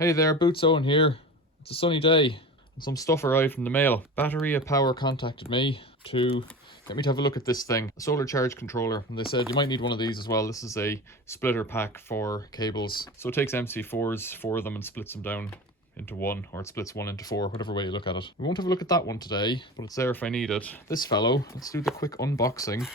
Hey there, Boots Owen here. It's a sunny day and some stuff arrived from the mail. Bateria Power contacted me to get me to have a look at this thing, a solar charge controller, and they said you might need one of these as well. This is a splitter pack for cables. So it takes MC4s, four of them, and splits them down into one, or it splits one into four, whatever way you look at it. We won't have a look at that one today, but it's there if I need it. This fellow, let's do the quick unboxing.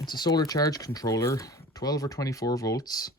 It's a solar charge controller, 12 or 24 volts,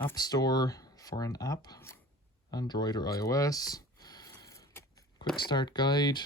app store for an app, Android or iOS, quick start guide,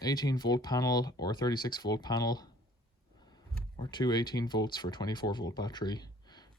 18 volt panel or 36 volt panel, or two 18 volts for a 24 volt battery.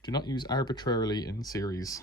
Do not use arbitrarily in series.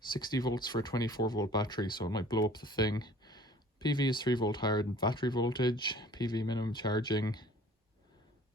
60 volts for a 24 volt battery, so it might blow up the thing. PV is 3 volt higher than battery voltage. PV minimum charging.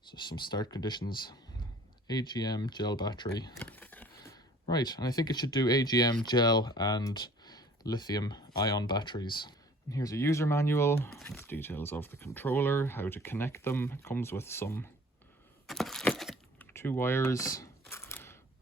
So some start conditions. AGM gel battery. Right, and I think it should do AGM gel and lithium ion batteries. And here's a user manual with details of the controller, how to connect them. It comes with some 2 wires,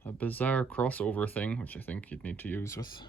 a bizarre crossover thing, which I think you'd need to use with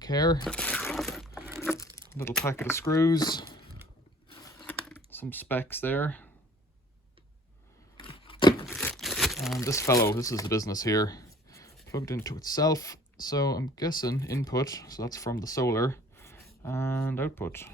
care. A little packet of screws, some specs there. And this fellow, this is the business here, plugged into itself. So I'm guessing input, so that's from the solar, and output.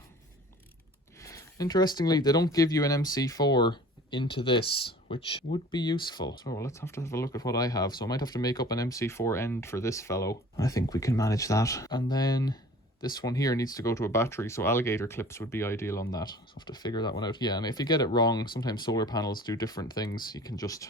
Interestingly, they don't give you an MC4 into this, which would be useful. So let's have to have a look at what I have. So I might have to make up an MC4 end for this fellow. I think we can manage that. And then this one here needs to go to a battery, so alligator clips would be ideal on that. So I have to figure that one out. Yeah, and if you get it wrong, sometimes solar panels do different things. You can just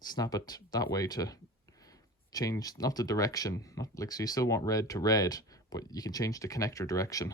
snap it that way to change, not the direction, not like, so you still want red to red, but you can change the connector direction.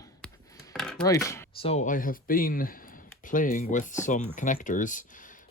Right, so I have been playing with some connectors,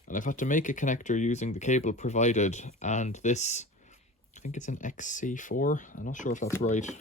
and I've had to make a connector using the cable provided, and this, I think it's an XC4, I'm not sure if that's right.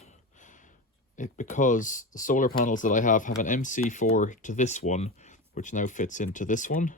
Because the solar panels that I have an MC4 to this one, which now fits into this one.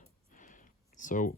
So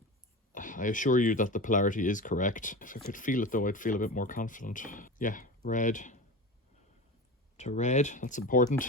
I assure you that the polarity is correct. If I could feel it though, I'd feel a bit more confident. Yeah, red to red, that's important.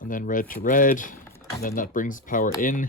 And then red to red, and then that brings power in,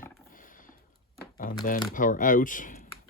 and then power out.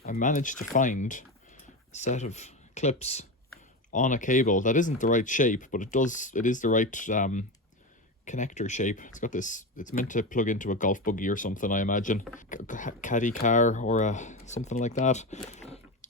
I managed to find a set of clips on a cable that isn't the right shape, but it is the right connector shape. It's got this, it's meant to plug into a golf buggy or something, I imagine, caddy car or something like that.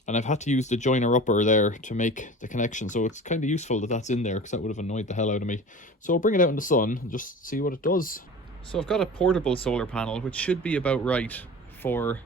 And I've had to use the joiner upper there to make the connection, so it's kind of useful that that's in there, because that would have annoyed the hell out of me. So I'll bring it out in the sun and just see what it does. So I've got a portable solar panel, which should be about right for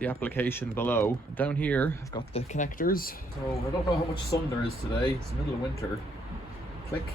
the application below. Down here I've got the connectors. So I don't know how much sun there is today. It's the middle of winter. Click.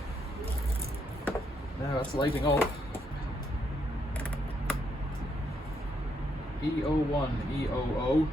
Now it's lighting up. E01, E00,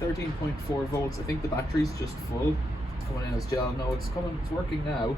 13.4 volts. I think the battery's just full. It's coming in as gel. No, it's working now.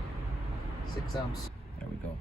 6 amps. There we go.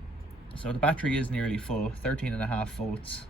So the battery is nearly full, 13.5 volts.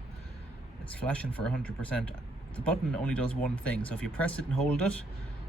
It's flashing for 100%. The button only does one thing, so if you press it and hold it,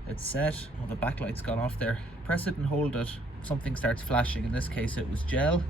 it's set. Oh, the backlight's gone off there. Press it and hold it, something starts flashing. In this case it was gel,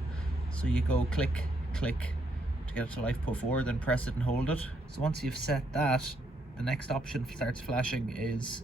so you go click, click to get it to life put forward, then press it and hold it. So once you've set that, the next option starts flashing is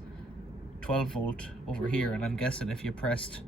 12 volt over here, and I'm guessing if you pressed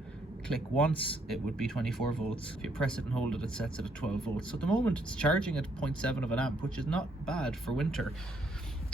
click once, it would be 24 volts. If you press it and hold it, it sets it at 12 volts. So at the moment it's charging at 0.7 of an amp, which is not bad for winter.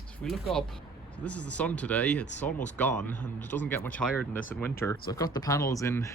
If we look up, so this is the sun today, it's almost gone, and it doesn't get much higher than this in winter. So I've got the panels in,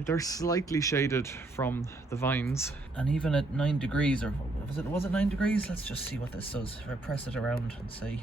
they're slightly shaded from the vines. And even at 9 degrees, or was it 9 degrees? Let's just see what this does. If I press it around and see,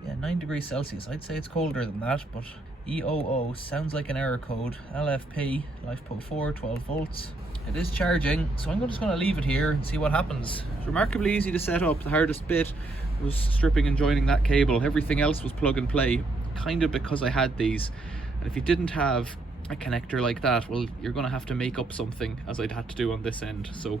yeah, 9 degrees Celsius. I'd say it's colder than that, but E00 sounds like an error code. LFP, LifePo 4, 12 volts. It is charging, so I'm just going to leave it here and see what happens. It's remarkably easy to set up. The hardest bit was stripping and joining that cable. Everything else was plug and play, kind of because I had these. And if you didn't have a connector like that, well, you're going to have to make up something, as I'd had to do on this end. So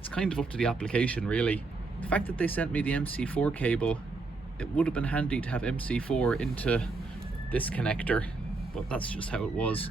it's kind of up to the application, really. The fact that they sent me the MC4 cable, it would have been handy to have MC4 into this connector. but that's just how it was.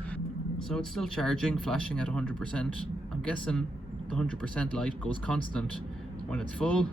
So it's still charging, flashing at 100%. I'm guessing the 100% light goes constant when it's full.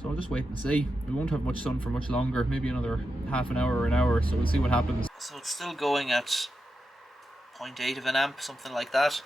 So I'll just wait and see. We won't have much sun for much longer, maybe another half an hour or an hour, so we'll see what happens. So it's still going at 0.8 of an amp, something like that.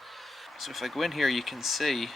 So if I go in here, you can see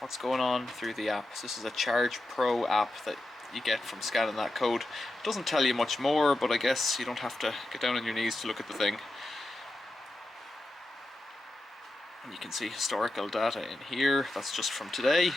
what's going on through the app. So this is a Charge Pro app that you get from scanning that code. It doesn't tell you much more, but I guess you don't have to get down on your knees to look at the thing. And you can see historical data in here. That's just from today.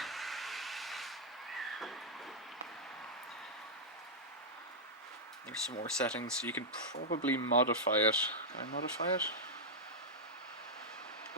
There's some more settings. You can probably modify it. Can I modify it?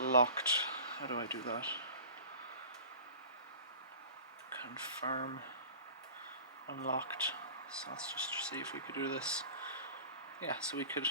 Locked. How do I do that? Confirm. Unlocked. So let's just see if we could do this. Yeah, so we could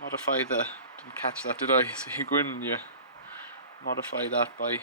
modify the... Didn't catch that, did I? So you go in and you modify that by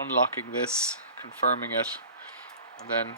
unlocking this, confirming it, and then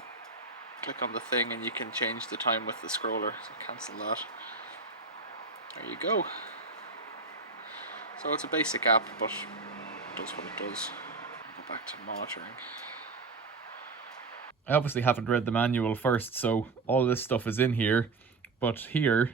click on the thing and you can change the time with the scroller. So cancel that. There you go. So it's a basic app, but it does what it does. I'll go back to monitoring. I obviously haven't read the manual first, so all this stuff is in here, but here,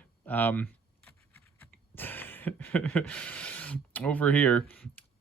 over here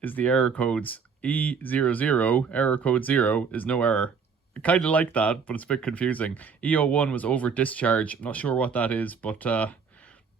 is the error codes. E00, error code 0, is no error. I kind of like that, but it's a bit confusing. E01 was over discharge. I'm not sure what that is, but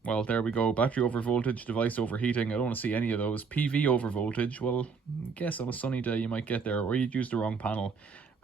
well, there we go. Battery over voltage, device overheating. I don't want to see any of those. PV over voltage. Well, I guess on a sunny day you might get there, or you'd use the wrong panel.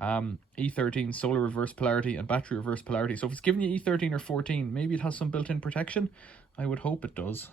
E13, solar reverse polarity and battery reverse polarity. So if it's giving you E13 or 14, maybe it has some built-in protection. I would hope it does.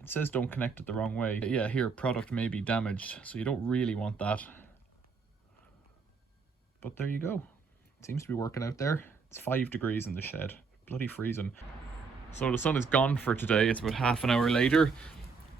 It says don't connect it the wrong way. Yeah, here, product may be damaged, so you don't really want that. But there you go. It seems to be working out there. It's 5 degrees in the shed. Bloody freezing. So the sun is gone for today. It's about half an hour later.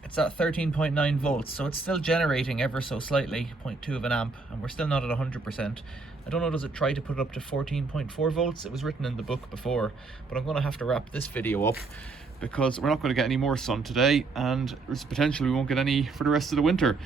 It's at 13.9 volts, so it's still generating ever so slightly, 0.2 of an amp, and we're still not at 100%. I don't know, does it try to put it up to 14.4 volts? It was written in the book before, but I'm going to have to wrap this video up because we're not going to get any more sun today, and there's potential we won't get any for the rest of the winter.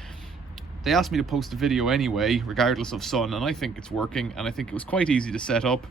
They asked me to post a video anyway, regardless of sun, and I think it's working, and I think it was quite easy to set up.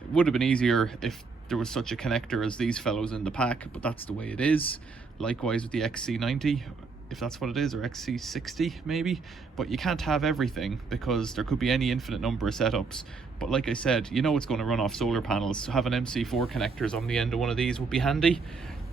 It would have been easier if there was such a connector as these fellows in the pack, but that's the way it is. Likewise with the XC90, if that's what it is, or XC60 maybe, but you can't have everything because there could be any infinite number of setups. But like I said, you know it's going to run off solar panels, so having MC4 connectors on the end of one of these would be handy.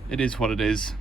It is what it is.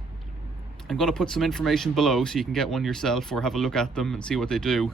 I'm going to put some information below so you can get one yourself or have a look at them and see what they do.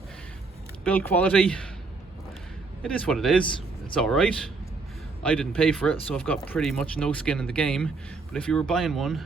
Build quality, it is what it is. It's alright. I didn't pay for it, so I've got pretty much no skin in the game, but if you were buying one,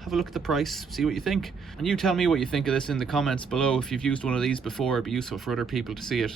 have a look at the price, see what you think. And you tell me what you think of this in the comments below. If you've used one of these before, it'd be useful for other people to see it.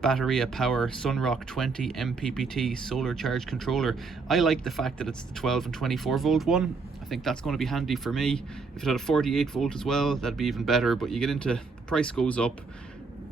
Bateria Power SunRock 20 MPPT solar charge controller. I like the fact that it's the 12 and 24 volt one. I think that's going to be handy for me. If it had a 48 volt as well, that'd be even better, but you get into, the price goes up.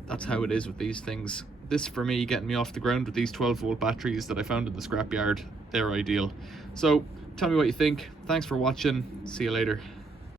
That's how it is with these things. This, for me, getting me off the ground with these 12 volt batteries that I found in the scrapyard, they're ideal. So tell me what you think. Thanks for watching. See you later.